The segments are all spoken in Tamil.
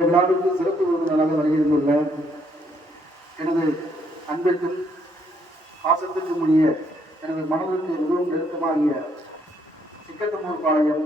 விழாவிற்கு சிறப்பு விருந்தினராக வருகின்ற எனது அன்பிற்கும் பாசத்திற்கும் உரிய எனது மனதிற்கு மிகவும் நெருக்கமாகிய சிக்கத்தமூர் பாளையம்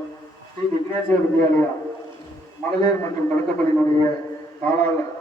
ஸ்ரீ விக்னேஸ்வர வித்யாலயா மழலையர் மற்றும் தொடக்கப்பள்ளியினுடைய தாளாளர்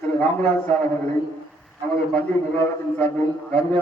திரு ராமராஜ் சார் அவர்களை நமது பள்ளி நிர்வாகத்தின் சார்பில்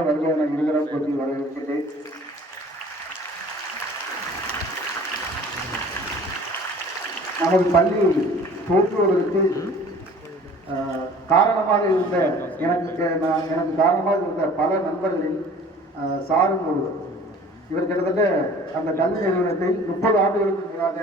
வருக என இருதரப்பு போட்டி வரவேற்கிறேன். நமது பள்ளி தோற்றுவதற்கு காரணமாக இருந்த எனக்கு காரணமாக இருந்த பல நண்பர்களில் சாரும் ஒருவர். இவர் கிட்டத்தட்ட அந்த கல்வி நிறுவனத்தை 30 ஆண்டுகளுக்கு முன்பாக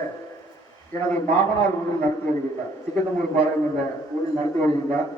எனது மாமனார் ஊரில் நடத்தி வருகின்றார். சிக்கத்தமூர் பாளையம் என்ற ஊரில் நடத்தி வருகின்றார்.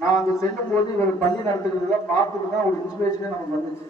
நான் அங்கு செல்லும் போது இவர் பள்ளி நடத்துகிறதெல்லாம் பார்த்துட்டு தான் ஒரு இன்ஸ்பிரேஷனே நமக்கு வந்துச்சு.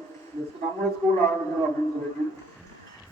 நம்மளும் ஸ்கூல் ஆரம்பிக்கணும் அப்படின்னு சொல்லிட்டு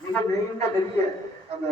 மிக நெருங்கிய அந்த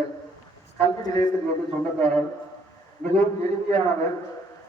கல்வி நிலையத்துக்கு வந்து சொந்தக்காரர், மிகவும் எளிமையானவர்,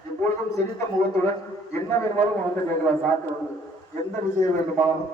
எப்பொழுதும் சிரித்த முகத்துடன் என்ன வேணுமாலும் வந்து கேட்கலாம். சார்ட்ட வந்து எந்த விஷயம் வேண்டுமானாலும்.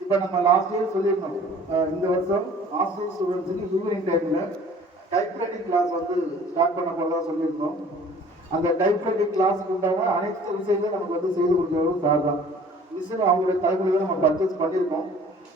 இப்போ நம்ம லாஸ்ட் இயர் சொல்லியிருந்தோம், இந்த வருஷம் ஹாஸ்டல் ஸ்டூடெண்ட்ஸுக்கு ஈவினிங் டைம்ல டைப்ரைட்டிங் கிளாஸ் வந்து ஸ்டார்ட் பண்ண போல தான் சொல்லியிருந்தோம். அந்த டைப்ரைட்டிங் கிளாஸுக்கு உண்டான அனைத்து விஷயங்களும் நமக்கு வந்து செய்து கொடுக்கிறவரும் சார் தான். மிஷின் அவங்களுடைய தலைமையில நம்ம பர்ச்சேஸ் பண்ணியிருக்கோம்.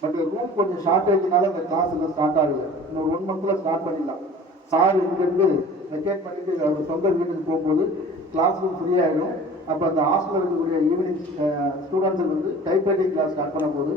பட் ரூம் கொஞ்சம் ஷார்டேஜ்னால அந்த கிளாஸ் இன்னும் ஸ்டார்ட் ஆகலை. இன்னும் 1 மந்த்ல ஸ்டார்ட் பண்ணிடலாம். சார் இங்கிருந்து வெக்கேட் பண்ணிட்டு அவர் சொந்த வீட்டுக்கு போகும்போது கிளாஸ் ரூம் ஃப்ரீ ஆகிடும். அப்போ அந்த ஹாஸ்டலில் இருக்கக்கூடிய ஈவினிங் ஸ்டூடெண்ட்ஸுக்கு வந்து டைப்ரைட்டிங் கிளாஸ் ஸ்டார்ட் பண்ண போது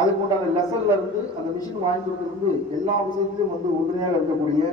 அதுக்கு உண்டான லெசன்ல இருந்து அந்த மிஷின் வாங்கி கொடுத்துருந்து எல்லா விஷயத்திலும் வந்து உறுதுணையாக இருக்கக்கூடிய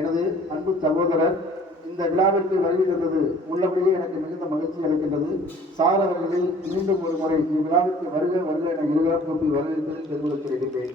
எனது அன்பு சகோதரர் இந்த விழாவிற்கு வருகை தந்தது உள்ளபடியே எனக்கு மிகுந்த மகிழ்ச்சி அளிக்கின்றது. சார் அவர்களை மீண்டும் ஒரு முறை இவ்விழாவிற்கு வருக என இருவரும் கூப்பி வரவேற்பதில் பெருமிதம் இருக்கின்றேன்.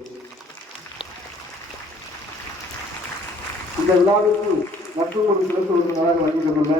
இந்த விழாவிற்கு மற்றும் ஒரு சிறப்பு விருந்தினராக வருகை தந்துள்ள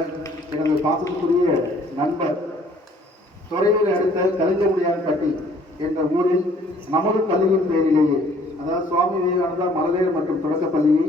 எனது பாசத்துக்குரிய நண்பர், துறையூரை அடுத்த கலிஞ்சமுடியான்பட்டி என்ற ஊரில் நமது பள்ளியின் பெயரிலேயே, அதாவது சுவாமி விவேகானந்தா மழலையர் மற்றும் தொடக்கப்பள்ளியை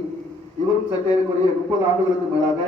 இவரும் சற்றேறக்குறைய 30 ஆண்டுகளுக்கு மேலாக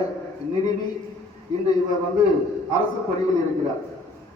நிறுவி இன்று இவர் வந்து அரசு பணியில் இருக்கிறார்.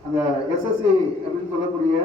அந்த எஸ்எஸ்சி அப்படின்னு சொல்லக்கூடிய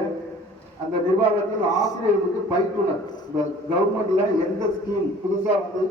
அந்த நிர்வாகத்தில் ஆசிரியர்களுக்கு பயிற்றுனர். இந்த கவர்மெண்ட்ல எந்த ஸ்கீம் புதுசா வந்து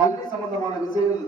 கல்வி சம்பந்தமான விஷயங்கள்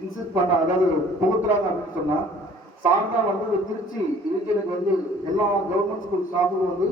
இன்சிஸ்ட் பண்ண, அதாவது புகுத்துறாங்க அப்படின்னு சொன்னா சார்ந்தா வந்து திருச்சி ரீஜனுக்கு வந்து எல்லா கவர்மெண்ட் ஸ்கூல் ஸ்டாஃபும் வந்து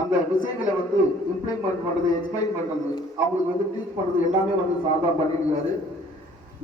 அந்த விஷயங்களை வந்து இம்ப்ளிமெண்ட் பண்றது, எக்ஸ்பிளைன் பண்றது, அவங்களுக்கு வந்து டீச் பண்றது எல்லாமே வந்து சார்ந்தா பண்ணிருக்காரு.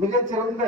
மிகச்சிறந்த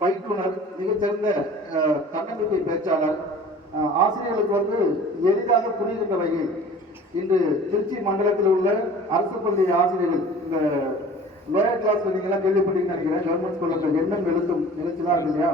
பயிற்றுனர், மிகச்சிறந்த தன்னம்பிக்கை பேச்சாளர், ஆசிரியர்களுக்கு வந்து எளிதாக புரிகின்ற வகையில் இன்று திருச்சி மண்டலத்தில் உள்ள அரசு பள்ளி ஆசிரியர்கள், இந்த லோயர் கிளாஸ் நீங்களாம் கேள்விப்பட்டீங்கன்னு நினைக்கிறேன், கவர்மெண்ட் ஸ்கூல்ல எண்ணம் எழுத்தும் நிகழ்ச்சிதான் இருக்கு இல்லையா,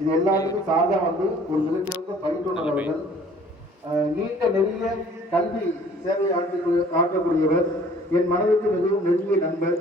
இது எல்லாத்துக்கும் சார்ந்தா வந்து ஒரு மிகச்சிறந்த பயிற்றுனர் அவர்கள். நீண்ட நெருங்கிய கல்வி சேவை ஆற்றக்கூடியவர், என் மனதிற்கு மிகவும் நெருங்கிய நண்பர்.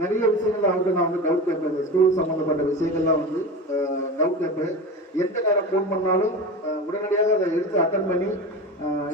நிறைய விஷயங்கள் அவருக்கு நான் வந்து டவுட் கேட்பேன். ஸ்கூல் சம்மந்தப்பட்ட விஷயங்கள்லாம் வந்து டவுட் கேட்பேன். எந்த நேரம் ஃபோன் பண்ணாலும் உடனடியாக அதை எடுத்து அட்டன் பண்ணி,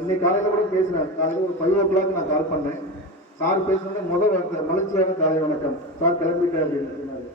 இன்னைக்கு காலையில் கூட பேசினேன். காலையில் ஒரு 5 o'clock நான் கால் பண்ணேன். சார் பேசுனது முதல் வார்த்தை மகிழ்ச்சியான காலை வணக்கம் சார், கிளம்பிட்டேன் அப்படின்னு சொன்னார்.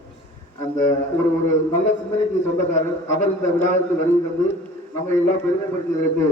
அந்த ஒரு நல்ல சிந்தனைக்கு சொந்தக்காரர் அவர். இந்த விழாவிற்கு வருகை வந்து நம்ம எல்லாம் பெருமைப்படுத்துவதற்கு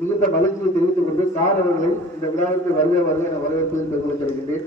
மிகுந்த மகிழ்ச்சியை தெரிவித்துக் கொண்டு சார் அவர்களை இந்த விழாவிற்கு வருக என வரவேற்பதில் பெருமை தருகின்றேன்.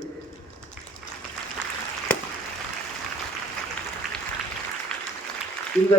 இந்த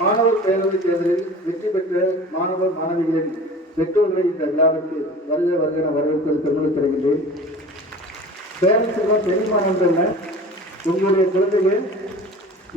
மாணவர் பேரவை தேர்தலில் வெற்றி பெற்ற மாணவர் மாணவிகளின் பெற்றோர்களை இந்த விழாவிற்கு வருக என வரவேற்பதில் பெருமை தருகின்றேன். பேரண்ட்ஸுக்கும் பெரிய மாணவர்கள், உங்களுடைய குழந்தைகள்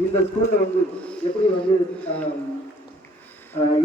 இந்த ஸ்கூல்ல வந்து எப்படி வந்து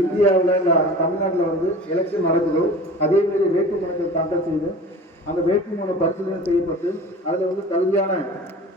இந்தியாவில் தமிழ்நாட்டில் வந்து எலெக்ஷன் நடக்குதோ அதேமாரி வேட்புமனுக்கள் தாக்கல் செய்து அந்த வேட்புமனு பரிசீலனை செய்யப்பட்டு அதில் வந்து தகுதியான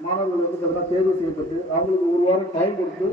மாணவர்கள் வந்து பார்த்தீங்கன்னா தேர்வு செய்யப்பட்டு அவங்களுக்கு 1 வாரம் டைம் கொடுத்து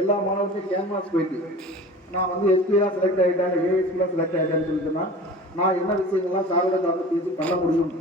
எல்லா மாணவர்களுக்கும் கேன்வாஸ் போயிட்டு நான் வந்து எஸ்பியாக செலக்ட் ஆகிட்டேன், ஏஎஸ்பியாக செலக்ட் ஆகிட்டேன்னு சொல்லிட்டுனா நான் என்ன விஷயங்கள்லாம் சாரோட கலந்து பேசி பண்ண முடியும்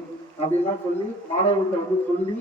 அப்படின்லாம் சொல்லி மாணவர்கள்ட்ட வந்து சொல்லி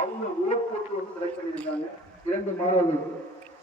அவங்க ஓட் போட்டு வந்து செலக்ட் பண்ணியிருக்காங்க 2 மாணவர்கள்.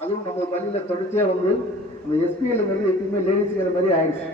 அதுவும் நம்ம பள்ளியில் தொடர்ச்சியாக வந்து அந்த எஸ்பிஎல்ங்கிறது எப்பயுமே லேடிஸ்ங்கிற மாதிரி ஆயிடுச்சு.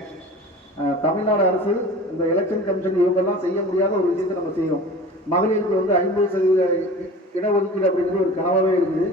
தமிழ்நாடு அரசு இந்த எலெக்ஷன் கமிஷன் இவங்கெல்லாம் செய்ய முடியாத ஒரு விஷயத்தை நம்ம செய்யறோம். மகளிருக்கு வந்து 50% இடஒதுக்கீடு அப்படிங்கிற ஒரு கனவாகவே இருக்குது.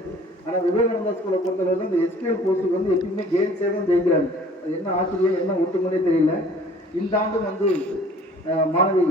ஆனால் விவேகானந்தா ஸ்கூலை பொறுத்தவரை இந்த எஸ்பிஎல் போஸ்ட்டுக்கு வந்து எப்பயுமே கேம் சேவம் ஜெயிக்கிறாங்க. அது என்ன ஆச்சரியம், என்ன ஒட்டுமொழி தெரியல. இந்த ஆண்டும் வந்து மாணவி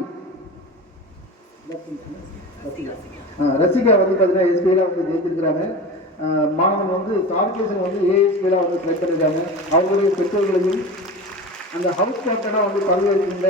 ரசிகா வந்து பார்த்தீங்கன்னா எஸ்பிஎல் வந்து ஜெயித்திருக்கிறாங்க. மாணவ வந்து சார்கேசன் வந்து ஏஎஸ்பியில் வந்து செலக்ட் பண்ணியிருக்காங்க. அவங்களுடைய பெற்றோர்களையும் அந்த ஹவுஸ் கேப்டனாக வந்து பதவியேற்கின்ற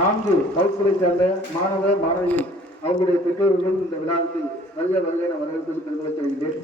4 ஹவுஸ்களை சேர்ந்த மாணவ மாணவிகள் அவங்களுடைய பெற்றோர்களும் இந்த விழாவுக்கு வருக என வரவேற்பு தெரிவித்து வருகின்றேன்.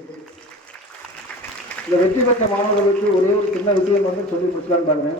இந்த வெற்றி பெற்ற மாணவர்களுக்கு ஒரே ஒரு சின்ன விஷயம் வந்து சொல்லி முடிச்சலான்னு பாருங்க.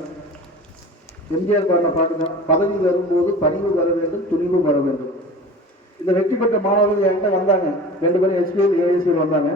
எம்ஜிஆர் பாடின பாட்டு தான், பதவி வரும்போது பணிவு வர வேண்டும், துணிவு வர வேண்டும். இந்த வெற்றி பெற்ற மாணவர்கள் என்கிட்ட வந்தாங்க, 2 பேரும் எஸ்பிஎல் ஏஎஸ்பிஎல் வந்தாங்க.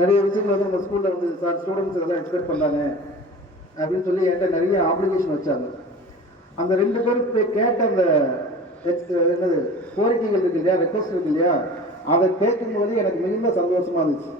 நிறைய விஷயங்கள் வந்து நம்ம ஸ்கூலில் வந்து சார் ஸ்டூடெண்ட்ஸ் எல்லாம் எக்ஸ்பெக்ட் பண்ணாங்க அப்படின்னு சொல்லி என்கிட்ட நிறைய ஆப்ளிகேஷன் வச்சாங்க. அந்த 2 பேரும் கேட்ட அந்த என்னது கோரிக்கைகள் இருக்கு இல்லையா, ரெக்வஸ்ட் இருக்கு இல்லையா, அதை கேட்கும்போது எனக்கு மிகுந்த சந்தோஷமா இருந்துச்சு.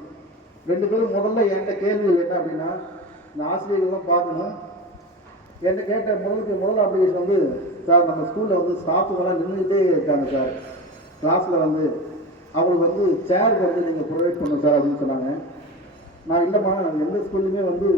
2 பேரும் முதல்ல என்கிட்ட கேள்வி என்ன அப்படின்னா, இந்த ஆசிரியர்கள்லாம் பார்க்கணும். என்கிட்ட கேட்ட முதல் அப்ளிகேஷன் வந்து, சார் நம்ம ஸ்கூலில் வந்து ஸ்டாஃபுங்கெல்லாம் நின்றுகிட்டே இருக்காங்க சார், கிளாஸில் வந்து அவங்களுக்கு வந்து சேர் வந்து நீங்கள் ப்ரொவைட் பண்ணணும் சார் அப்படின்னு சொன்னாங்க. நான் இல்லைம்மா, எந்த ஸ்கூல்லையுமே வந்து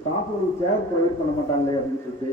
ஸ்டாஃபுங்களுக்கு சேர் ப்ரொவைட் பண்ண மாட்டாங்களே அப்படின்னு சொல்லிட்டு,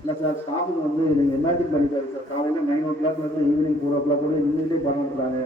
இல்லை சார் ஸ்டாஃபுங்க வந்து நீங்கள் இமேஜின் பண்ணிக்காரு சார், காலையில் 9 o'clock ஈவினிங் 4 o'clock கூட நின்றுகிட்டே பண்ண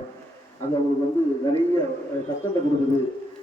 அது அவங்களுக்கு வந்து நிறைய கஷ்டத்தை கொடுக்குது.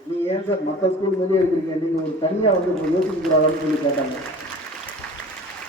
நீங்கள் ஏன் சார் மற்ற ஸ்கூல் மாதிரியே இருக்கிறீங்க, நீங்கள் ஒரு தனியாக வந்து யோசிக்கக்கூடாதான்னு சொல்லி கேட்டாங்க.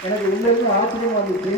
எனக்கு உண்மையிலுமே ஆச்சரியமாக இருந்துச்சு.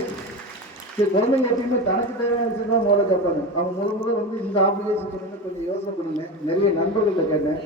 சரி, குழந்தைங்க எப்பயுமே தனக்கு தேவையான விஷயம் தான் முதல்ல கேட்பாங்க. அவங்க முதல் வந்து இந்த ஆப்ளிகேஷன் சொன்னீங்க, கொஞ்சம் யோசனை பண்ணுங்க. நிறைய நண்பர்கள்ட்ட கேட்டேன்,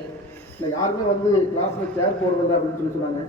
இல்லை யாருமே வந்து கிளாஸில் சேர் போடுறதில்லை அப்படின்னு சொல்லி சொன்னாங்க.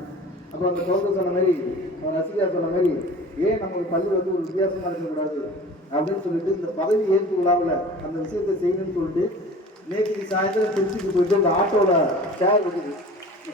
அப்புறம் அந்த குழந்தை சொன்ன மாதிரி, அவன் ரசிகா சொன்ன மாதிரி, ஏன் நம்ம பள்ளி வந்து ஒரு வித்தியாசமாக இருக்கக்கூடாது அப்படின்னு சொல்லிட்டு இந்த பதவி ஏற்பு விழாவில் அந்த விஷயத்தை செய்யணும்னு சொல்லிட்டு நேற்று சாயந்தரம் திருச்சிக்கு போயிட்டு அந்த ஆட்டோவில் சேர் இருக்குது.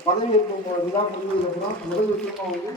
பதவி ஏற்பு விழா முடிஞ்சதுக்கப்புறம் முதல் விஷயமா வந்து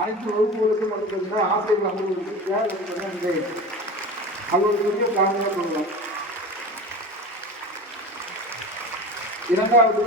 அனைத்து வகுப்புகளுக்கும் வந்து பார்த்தீங்கன்னா ஆசிரியர்கள் அமர்வுகளுக்கு சேர் வந்து இங்கே அது ஒரு பெரிய காரணமாக சொல்லலாம். இரண்டாவது,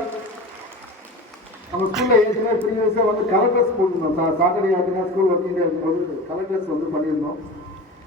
நம்ம ஸ்கூலில் ஏற்கனவே ப்ரீவியஸாக வந்து கலர் ட்ரெஸ் போட்டிருந்தோம். சாட்டர்டே ஆகினா ஸ்கூல் ஒர்க்கிங் டே இருக்கும்போது கலர் ட்ரெஸ் வந்து பண்ணியிருந்தோம்.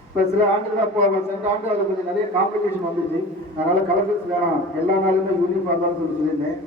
இப்போ சில ஆண்டுகள் அப்போ சென்ற ஆண்டு அதில் கொஞ்சம் நிறைய காம்படிஷன் வந்துச்சு. அதனால் கலர் ட்ரெஸ் வேணாம், எல்லா நாளுமே யூனிஃபார்ம் தான் சொல்லியிருந்தேன்.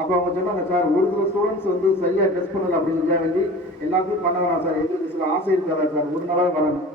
அப்போ அவங்க சொன்னாங்க, சார் ஒரு சில ஸ்டூடெண்ட்ஸ் வந்து சரியாக ட்ரெஸ் பண்ணல அப்படின்னு வேண்டி எல்லாத்தையும் பண்ண வேணாம் சார், எங்களுக்கு சில ஆசை இருக்காதா சார், ஒரு நாளாக வரணும்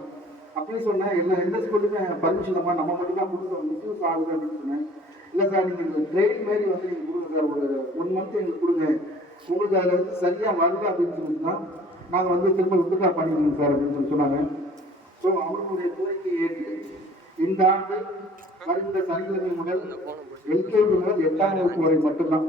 அப்படின்னு சொன்னேன். எந்த ஸ்கூல்லுமே பர்மிஷன் நம்ம மட்டும் தான் கொடுத்தோம், மிஸ்யூஸ் ஆகுது அப்படின்னு சொன்னேன். இல்லை சார், நீங்கள் இந்த ட்ரெயின் மாரி வந்து நீங்கள் கொடுங்க சார், ஒரு 1 month எங்களுக்கு கொடுங்க, உங்களுக்கு அதில் வந்து சரியாக வரல அப்படின்னு சொல்லிட்டுனா நாங்கள் வந்து திரும்ப விட்டுக்கா பண்ணிக்கணும் சார் அப்படின்னு சொல்லி சொன்னாங்க. ஸோ அவர்களுடைய கோரிக்கையை ஏற்று இந்த ஆண்டு வருகின்ற சனிக்கிழமை முதல் எல்கேஜி முதல் 8ஆம் வகுப்பு வரை மட்டும்தான்,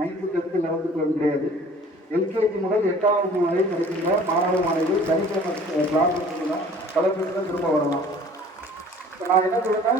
9th 10th 11th 12th கிடையாது. எல்கேஜி முதல் 8ஆம் வகுப்பு வரை படிக்கின்ற மாணவ மாணவிகள் சனிக்கிழமை கிளாஸ் தான் கலெக்டர் திரும்ப வரலாம். இப்போ நான் என்ன சொல்றேன்னா,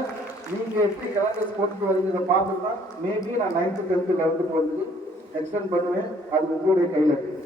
நீங்கள் எப்படி கலெக்டர்ஸ் போட்டுட்டு வரீங்கிறத பார்த்துட்டு தான் மேபி நான் 9th 10th 11th 12th extend பண்ணுவேன். அது உங்களுடைய கையில் இருக்குது.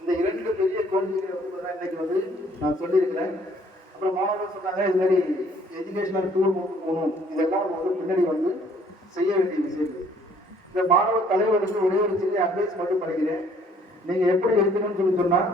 இந்த 2 பெரிய கோரிக்கைகளை வந்து இன்னைக்கு வந்து நான் சொல்லியிருக்கிறேன். அப்புறம் மாணவர்கள் சொன்னாங்க, இது மாதிரி எஜுகேஷனல் டூர் போகணும், இதெல்லாம் வந்து பின்னாடி வந்து செய்ய வேண்டிய விஷயங்கள். இந்த மாணவ தலைவருக்கு ஒரே ஒரு சிறிய அட்வைஸ் மட்டும் படிக்கிறேன். நீங்கள் எப்படி இருக்கணும்னு சொல்லி சொன்னால்,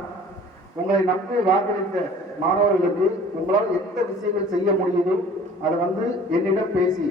உங்களை நம்பி வாக்களித்த மாணவர்களுக்கு உங்களால் எந்த விஷயங்கள் செய்ய முடியுதோ அதை வந்து என்னிடம் பேசி,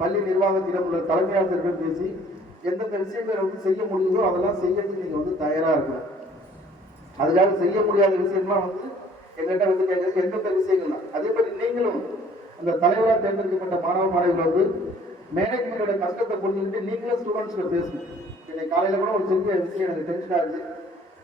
பள்ளி நிர்வாகத்திடம் உள்ள தலைமை ஆசிரியர்கள் பேசி எந்தெந்த விஷயங்களை வந்து செய்ய முடியுதோ அதெல்லாம் செய்யறதுக்கு நீங்கள் வந்து தயாராக இருக்கணும். அதுக்காக செய்ய முடியாத விஷயம்லாம் வந்து எங்கிட்ட வந்து கேட்கறது எந்தெந்த விஷயங்கள் தான். அதே மாதிரி நீங்களும் அந்த தலைவராக தேர்ந்தெடுக்கப்பட்ட மாணவ மாணவிகள் வந்து மேனேஜ்மெண்டோட கஷ்டத்தை புரிஞ்சுக்கிட்டு நீங்களும் ஸ்டூடெண்ட்ஸ்கிட்ட பேசணும். இன்னைக்கு காலையில் கூட ஒரு சிறிய விஷயம் எனக்கு டென்ஷன் ஆச்சு.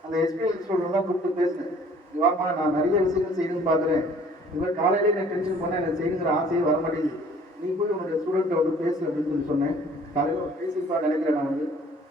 அந்த எஸ்பிஎல் ஸ்டூடெண்ட் தான் கூப்பிட்டு பேசினேன், இவாமா நான் நிறைய விஷயங்கள் செய்யணும்னு பார்க்குறேன், இது மாதிரி காலையிலே நான் டென்ஷன் பண்ணேன், எனக்கு செய்யணுங்கிற ஆசையே வர மாட்டேங்குது, நீ போய் உன்னுடைய ஸ்டூடெண்ட்டை வந்து பேசு அப்படின்னு சொல்லி சொன்னேன். காலையில் பேசியிருப்பா நினைக்கிறேன். நான் வந்து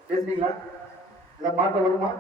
பேசுனீங்களா? இதை மாற்றம் வருமா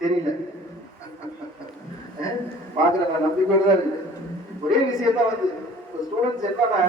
தெரியல, பார்க்குறேன். நான் நம்பிக்கையோடு தான் இருக்கு. ஒரே விஷயம் தான் வந்து இப்போ ஸ்டூடெண்ட்ஸ் என்னன்னா,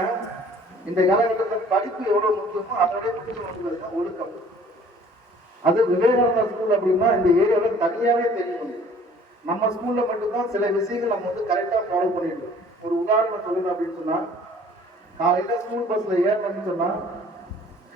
இந்த காலகட்டத்தில் படிப்பு எவ்வளோ முக்கியமோ அதோட முக்கியம் வந்து ஒழுக்கம். அது விவேகானந்தா ஸ்கூல் அப்படின்னா இந்த ஏரியாவில் தனியாகவே தெரியும். நம்ம ஸ்கூலில் மட்டும்தான் சில விஷயங்கள் நம்ம வந்து கரெக்டாக ஃபாலோ பண்ணிட்டு. ஒரு உதாரணம் சொல்லணும் அப்படின்னு சொன்னால், காலையில் ஸ்கூல் பஸ்ஸில் ஏறணும்னு சொன்னால்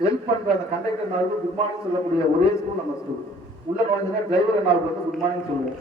ஹெல்ப் பண்ணுற அந்த கண்டக்டர் நாளுக்கு குட் மார்னிங் சொல்லக்கூடிய ஒரே ஸ்கூல் நம்ம ஸ்கூல். உள்ள நுழைஞ்சுன்னா டிரைவர் நாளுக்கு வந்து குட் மார்னிங் சொல்லுவோம்,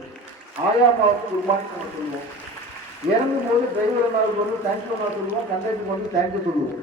ஆயாமாவுக்கு குட் மார்னிங் நம்ம சொல்லுவோம், இறங்கும் போது டிரைவர் நாளுக்கு வந்து தேங்க்யூ நான் சொல்லுவோம், கண்டக்டருக்கு வந்து தேங்க்யூ சொல்லுவோம்.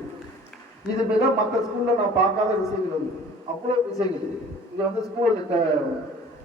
இது தான் மற்ற ஸ்கூலில் நான் பார்க்காத விஷயங்கள் வந்து அவ்வளோ விஷயங்கள். இங்கே வந்து ஸ்கூல்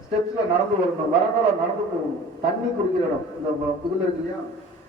ஸ்டெப்ஸில் நடந்து வரணும், வராண்டாவில் நடந்து போகணும், தண்ணி குடிக்கிற இடம் இந்த இதில் இருக்கு இல்லையா,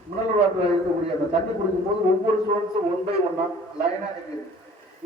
மினரல் வாட்டர் இருக்கக்கூடிய அந்த தண்ணி குடிக்கும்போது ஒவ்வொரு ஸ்டூடெண்ட்ஸும் 1 by 1 லைனாக நிற்குது.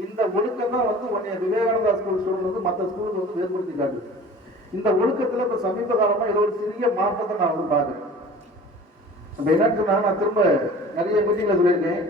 இந்த ஒழுக்கம் தான் வந்து உன்னைய விவேகானந்தா ஸ்கூல் ஸ்டூடெண்ட் வந்து மற்ற ஸ்கூலுக்கு வந்து வேறுபடுத்தி காட்டுது. இந்த ஒழுக்கத்துல இப்ப சமீப காலமா ஏதோ ஒரு சிறிய மாற்றத்தை நான் வந்து பாக்குறேன். இப்ப என்ன சொன்னா, நான் திரும்ப நிறைய மீட்டிங்ல சொல்லியிருக்கேன்,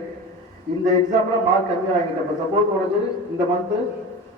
இந்த எக்ஸாம்ல மார்க் கம்மியா வாங்கிட்டேன். இப்போ சப்போஸ் உனக்கு இந்த month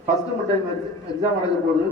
first mid time exam நடக்க போகுது,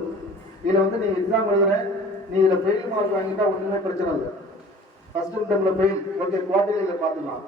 இதுல வந்து நீ எக்ஸாம் எழுதுற, நீ இதுல ஃபெயில் மார்க் வாங்கிட்டா ஒண்ணுமே பிரச்சனை இல்லை. ஃபர்ஸ்ட் மிட் டைம்ல ஃபெயில், ஓகே, குவார்டர்லியில பார்த்துக்கலாம்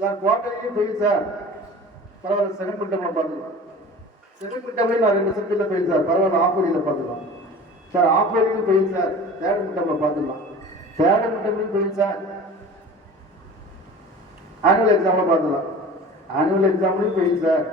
சார். குவார்டர்லியும் ஃபெயில் சார், பரவாயில்ல. செகண்ட் மிட் டைம்ல பார்த்துக்கலாம். செகண்ட் மிட் டைம்ல நான் 2 சப்ஜெக்ட்ல ஃபெயில் சார், பரவாயில்ல. ஆஃப் இயர்லியில பார்த்துக்கலாம் சார். ஆஃப் இயர்லியும் ஃபெயில் சார், தேர்ட் மிட் டைம்ல பார்த்துக்கலாம். தேர்ட் மிட் டைம்லயும் ஃபெயில் சார், ஆனுவல் எக்ஸாம்ல பார்த்துக்கலாம். ஆனுவல் எக்ஸாம்லையும் ஃபெயில் சார்.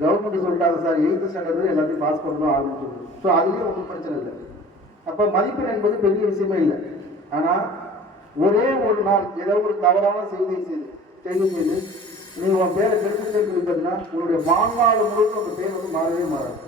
கவர்மெண்ட் சொல்லிட்டாங்க சார் 8th ஸ்டாண்டர்ட் எல்லாத்தையும் பாஸ் பண்ணணும் ஆரம்பிச்சு. ஸோ அதுலேயும் ஒன்றும் பிரச்சனை இல்லை. அப்போ மதிப்பெண் என்பது பெரிய விஷயமே இல்லை. ஆனால் ஒரே ஒரு நாள் ஏதோ ஒரு தவறான செய்தி செய்து நீ உன் பேரை கெடுத்துட்டேன்னு சொல்லி பார்த்தீங்கன்னா உன்னுடைய வாழ்நாள் முழுக்க உங்கள் பேர் வந்து மாறவே மாறாது.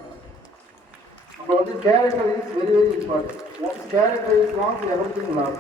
அப்போ வந்து character is very very important. Once character is wrong, everything wrong.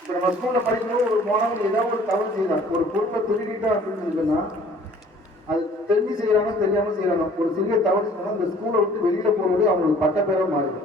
இப்போ நம்ம ஸ்கூலில் படிக்கும்போது ஒரு மாணவன் ஏதாவது ஒரு தவறு செய்யலாம், ஒரு பொறுப்பை திருடிட்டா அப்படின்னு சொன்னா அது தெரிஞ்சு செய்யறாங்க தெரியாம செய்யறாங்க, ஒரு சிறிய தவறு சொன்னா இந்த ஸ்கூலை விட்டு வெளியில போறது அவங்களுக்கு பட்ட பேரா மாறுது.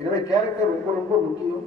எனவே கேரக்டர் ரொம்ப ரொம்ப முக்கியம்.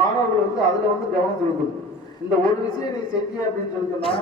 மாணவர்கள் வந்து அதுல வந்து கவனம் செலுத்தணும். இந்த ஒரு விஷயம் நீ செஞ்ச அப்படின்னு சொல்லி சொன்னா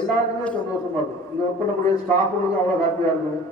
எல்லாருக்குமே சந்தோஷமா இருக்கும். இந்த ஒர்க் பண்ணக்கூடிய ஸ்டாஃபுகளுக்கு அவ்வளோ ஹாப்பியா இருக்கும்,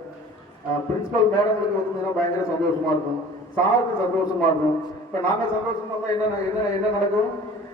பிரின்சிபல் மேடங்களுக்கு வந்து பயங்கர சந்தோஷமா இருக்கும், சாருக்கு சந்தோஷமா இருக்கும். இப்போ நாங்கள் சந்தோஷமா இருந்தால் என்ன நடக்கும்,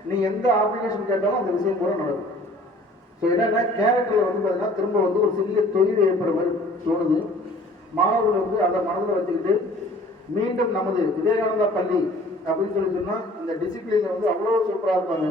நீ எந்த அப்ளிகேஷன் கேட்டாலும் அந்த விஷயம் கூட நடக்கும். ஸோ என்னென்னா கேரக்டரில் வந்து பார்த்தீங்கன்னா திரும்ப வந்து ஒரு சிறிய தொழில் ஏற்படுற மாதிரி தோணுது. மாணவர்கள் வந்து அதை மனதில் வச்சுக்கிட்டு மீண்டும் நமது விவேகானந்தா பள்ளி அப்படின்னு சொல்லி சொன்னால் இந்த டிசிப்ளினில் வந்து அவ்வளோ சூப்பராக இருப்பாங்க.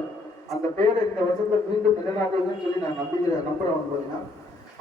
அந்த பேரை இந்த வருஷத்தில் மீண்டும் நிலைநாட்டுதுன்னு சொல்லி நான் நம்புறேன் வந்து பார்த்தீங்கன்னா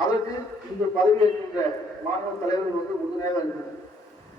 அதற்கு இந்த பதவி இருக்கின்ற மாணவ தலைவர்கள் வந்து உறுதுணையாக இருக்குது.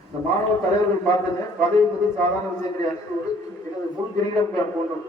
இந்த மாணவ தலைவர்கள் பார்த்துங்க, பதவி வந்து சாதாரண விஷயம் கிடையாது, ஒரு எனது முன் கிரீடம் போன்றது.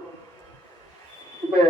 இப்போ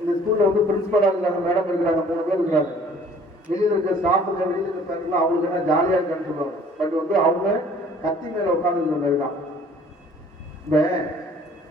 இந்த ஸ்கூலில் வந்து பிரின்சிபலாக இருக்காங்க, மேடம் இருக்கிறாங்க, 3 பேர் இருக்கிறாங்க. வெளியில் இருக்க ஸ்டாஃபுங்க, வெளியில் இருக்க பேருக்குலாம் அவங்களுக்கு என்ன ஜாலியாக இருக்கான்னு சொல்லுவாங்க. பட் வந்து அவங்க கத்தி மேலே உட்காந்துருக்கிற மாதிரி தான். இப்போ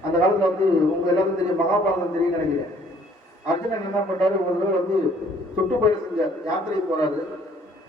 அந்த காலத்தில் வந்து உங்கள் எல்லாருக்கும் தெரியும், மகாபாரதம் தெரியும் நினைக்கிறேன். அர்ஜுனன் என்ன பண்ணுறாரு, ஒரு தடவை வந்து சுற்றுப்பயணம் செஞ்சார், யாத்திரை போகிறாரு.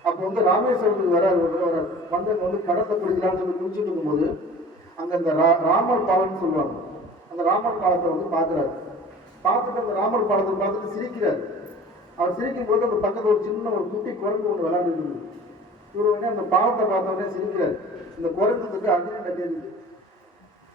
அப்போ வந்து ராமேஸ்வரத்துக்கு வராது, ஒரு தடவை வந்து அங்கே வந்து கடத்தை குடிக்கலாம்னு சொல்லி குடிச்சிட்டு இருக்கும்போது அங்கே அந்த ராமர் பாலம்னு சொல்லுவாங்க, அந்த ராமர் பாலத்தை வந்து பார்க்குறாரு. பார்த்துட்டு அந்த ராமர் பாலத்தை பார்த்துட்டு சிரிக்கிறார். அவர் சிரிக்கும் போது அந்த பக்கத்தில் ஒரு சின்ன ஒரு குட்டி குரங்கு ஒன்று விளையாண்டுட்டு இருக்குது. இவர் உடனே அந்த பாலத்தை பார்த்தோடனே சிரிக்கிறார். இந்த குரங்குக்கு அர்ஜுனன் கேட்குது,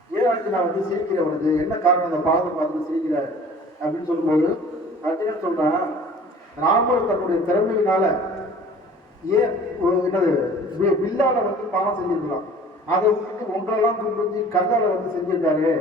ஏன் அர்ஜுனா வந்து சிரிக்கிற, உனக்கு என்ன காரணம் அந்த பாலத்தை பார்த்துட்டு சிரிக்கிறார் அப்படின்னு சொல்லும்போது அர்ஜுனன் சொல்றான், ராமர் தன்னுடைய திறமையினால ஏன் என்னது வில்லால வந்து பாலம் செஞ்சிருக்கலாம், அதை விட்டு ஒன்றெல்லாம் தூக்கி கல்லால வந்து செஞ்சிருக்காரு.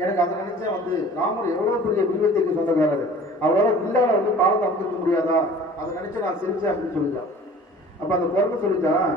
எனக்கு அதை நினைச்சா வந்து ராமர் எவ்வளவு பெரிய வில்வத்திற்கு சொந்தக்காரரு, அவரால் வில்லால வந்து பாலத்தை அமைச்சிருக்க முடியாதா, அதை நினைச்சு நான் சிரிச்சேன் அப்படின்னு சொல்லிட்டான். அப்ப அந்த குரங்கு சொல்லிட்டான்,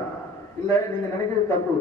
இல்ல நீங்க நினைக்கிறது தப்பு,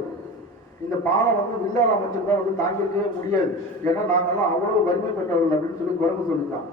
இந்த பாலம் வந்து வில்லால அமைச்சிருந்தா வந்து தாங்கிருக்கவே முடியாது, ஏன்னா நாங்கெல்லாம் அவ்வளவு வறுமை பெற்றவர்கள் அப்படின்னு சொல்லி குரங்கு சொல்லிட்டான்.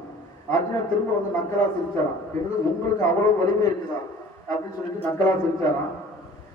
அர்ஜுனன் திரும்ப வந்து நக்கலா சிரிச்சாரான், என்னது உங்களுக்கு அவ்வளவு வலிமை இருக்குதா அப்படின்னு சொல்லிட்டு நக்கலா சிரிச்சாரான்.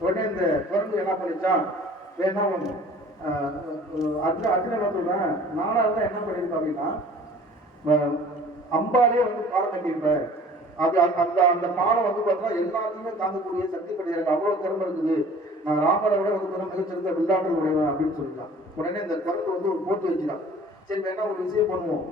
உடனே இந்த குரங்கு என்ன பண்ணிச்சான், வேணா ஒண்ணு அர்ஜுனன் என்ன சொல்றேன், நானா இருந்தா என்ன பண்ணிருப்பேன் அப்படின்னா அம்பாலே வந்து பாலம் கட்டியிருப்பேன். அது அந்த அந்த பாலம் வந்து பார்த்தீங்கன்னா எல்லாத்தையுமே தாங்கக்கூடிய சக்தி கிடையாது, அவ்வளவு திறமை இருக்குது, நான் ராமரை விட வந்து மிகச்சிறந்த வில்லாற்றல் உடையவன் அப்படின்னு சொல்லிட்டான். உடனே இந்த குரங்கு வந்து ஒரு போட்டு வச்சுட்டான். சரி வேணா ஒரு விஷயம் பண்ணுவோம்,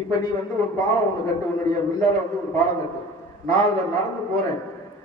இப்ப நீ வந்து ஒரு பாலம் ஒண்ணு கட்டு, உன்னுடைய வில்லால வந்து ஒரு பாலம் கட்டு, நான் அதுல நடந்து போறேன்,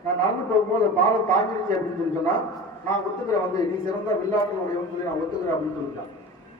நான் நடந்து போகும்போது பாலம் தாங்கிடுச்சு அப்படின்னு சொல்லி சொன்னா நான் ஒத்துக்கிறேன், வந்து நீ சிறந்த வில்லாற்றல் உடையவன்னு சொல்லி நான் ஒத்துக்கிறேன் அப்படின்னு சொல்லிட்டான்.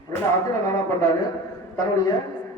உடனே அர்ஜுனன் என்ன பண்றாரு, தன்னுடைய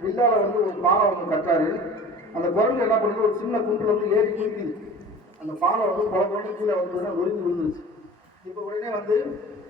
வில்லால வந்து ஒரு பாலம் ஒன்று கட்டுறாரு. அந்த குரங்கு என்ன பண்ணுது, ஒரு சின்ன குண்டுல வந்து ஏறி குதிக்குது. அந்த பாலம் வந்து குழந்தை கீழே வந்து நொறுங்கி விழுந்துருச்சு. இப்போ உடனே வந்து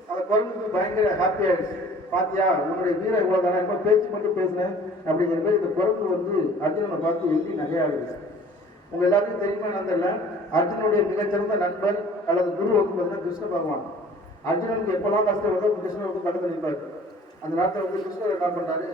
அந்த குரங்குக்கு பயங்கர ஹாப்பி ஆயிடுச்சு, பாத்தியா உன்னுடைய வீரம் இவ்வளவு தானே, இப்போ பேச்சு மட்டும் பேசினேன் அப்படிங்கிற மாதிரி இந்த குரங்கு வந்து அர்ஜுனனை பார்த்து எழுதி நகையாடுது. உங்க எல்லாருக்கும் தெரியுமா என்ன தெரியல, அர்ஜுனுடைய மிகச்சிறந்த நண்பர் அல்லது குரு வந்து பார்த்தீங்கன்னா கிருஷ்ண பகவான். அர்ஜுனனுக்கு எப்பெல்லாம் கஷ்டம் வருதோ கிருஷ்ணன் வந்து பக்கத்தில் நிற்பாரு. அந்த நேரத்தில் வந்து கிருஷ்ணர் என்ன பண்ணாரு,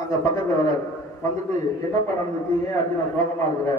அங்க பக்கத்துல வராரு, வந்துட்டு என்னப்பா நடந்துச்சு, ஏன் அர்ஜுனா சோகமா இருக்கிற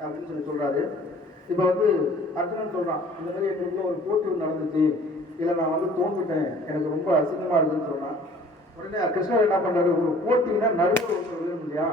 அப்படின்னு சொல்லி சொல்றாரு. இப்ப வந்து அர்ஜுனன் சொல்றான், இந்த மாதிரி எங்களுக்கு ஒரு போட்டி நடந்துச்சு, இல்லை நான் வந்து தோன்றுட்டேன், எனக்கு ரொம்ப அசிங்கமா இருக்குன்னு சொன்னான். உடனே கிருஷ்ணர் என்ன பண்றாரு, ஒரு போட்டின்னா நடுவில் ஒருத்தர் வேணும் இல்லையா,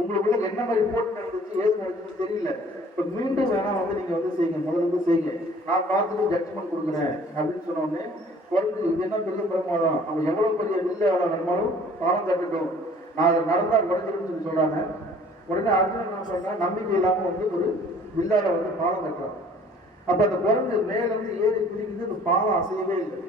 உங்களுக்குள்ள என்ன மாதிரி போட்டு நடந்துச்சு ஏது நடந்துச்சு தெரியல. இப்போ மீண்டும் வேணா வந்து நீங்க வந்து செய்யுங்க, முதல்ல வந்து செய்யுங்க, நான் பார்த்துட்டு ஜட்ஜ்மெண்ட் கொடுக்குறேன் அப்படின்னு சொன்ன உடனே குறைஞ்சு இது என்ன பெரிய பிரமாதம், அவன் எவ்வளவு பெரிய வில்ல வேலை நடந்தாலும் பாலம் தட்டட்டும், நான் அதை நடந்தா உடஞ்சிருன்னு சொல்லி சொல்றாங்க. உடனே அர்ஜுனன் நான் சொன்னேன், நம்பிக்கை இல்லாம வந்து ஒரு வில்லால வந்து பாலம் கட்டுறான். அப்ப அந்த குரங்கு மேல இருந்து ஏறி குதிக்குது, அந்த பாலம் அசையவே இல்லை.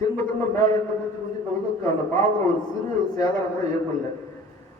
திரும்ப திரும்ப மேல இருந்து குதிச்சு குதிச்சு போகுது, அந்த பாலத்துல ஒரு சிறு சேதாரம் கூட ஏற்படல.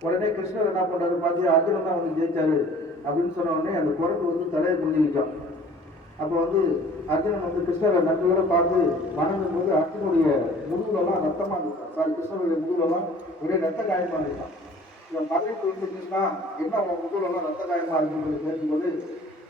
உடனே கிருஷ்ணர் என்ன பண்றாரு, பார்த்து அர்ஜுனன் தான் வந்து ஜெயிச்சாரு அப்படின்னு சொன்ன உடனே அந்த குரங்கு வந்து தலையை புரிஞ்சு வைக்கும். அப்போ வந்து அர்ஜுனன் வந்து கிருஷ்ணரை நன்றியோட பார்த்து வணங்கும் போது அர்ஜுனுடைய முதுகுலெல்லாம் ரத்தமா இருக்கான். சாரி, கிருஷ்ணருடைய முதுகுலெல்லாம் ஒரே ரத்த காயமா இருக்கான். இவன் மகனுக்கு வந்து கிருஷ்ணா என்ன உன் முதுகுலெல்லாம் ரத்த காயமா இருக்குன்னு கேட்கும்போது,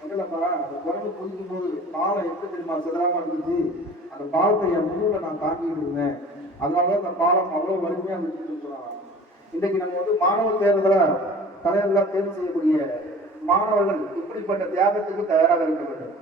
முதல்லப்பா அந்த குரங்கு குதிக்கும் போது பாலம் எப்படி தெரியுமா சிதறாம இருந்துச்சு, அந்த பாலத்தை என் முதுகுல நான் தாங்கிட்டு இருந்தேன், அதனாலதான் அந்த பாலம் அவ்வளவு வலிமையா இருந்துச்சுன்னு சொன்னாங்க. இன்னைக்கு நம்ம வந்து மாணவர் தேர்தலா தலைவர்களாக தேர்வு செய்யக்கூடிய மாணவர்கள் இப்படிப்பட்ட தியாகத்துக்கு தயாராக இருக்க வேண்டும்.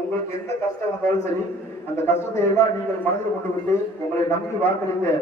உங்களுக்கு எந்த கஷ்டம் வந்தாலும் சரி, அந்த கஷ்டத்தை எல்லாம் நீங்கள் மனதில் கொண்டு விட்டு உங்களை நம்பி வாக்களித்த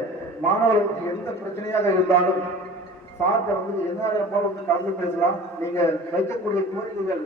மாணவர்களுக்கு எந்த பிரச்சனையாக இருந்தாலும் சார்ட்ட வந்து என்ன போல வந்து கலந்து பேசலாம். நீங்க வைக்கக்கூடிய கோரிக்கைகள்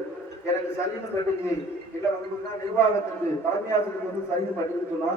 எனக்கு சரின்னு பட்டுச்சு, இல்லை வந்து நிர்வாகத்திற்கு தலைமை ஆசிரியருக்கு வந்து சரின்னு பட்டுன்னு சொன்னா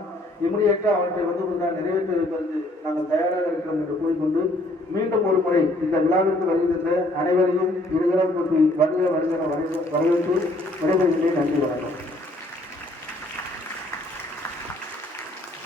இமிடியேட்டா அவற்றை வந்து நிறைவேற்ற வைப்பதற்கு நாங்கள் தயாராக இருக்கிறோம் என்று கூறிக்கொண்டு மீண்டும் ஒரு முறை இந்த விழாவிற்கு வருகின்ற அனைவரையும் இருகரம் கொண்டு வரவேற்று விடைபெறுகிறேன். நன்றி, வணக்கம்.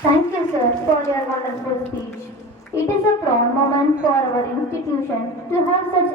Thank you, sir, for your wonderful speech. It is a proud moment for our institution to have such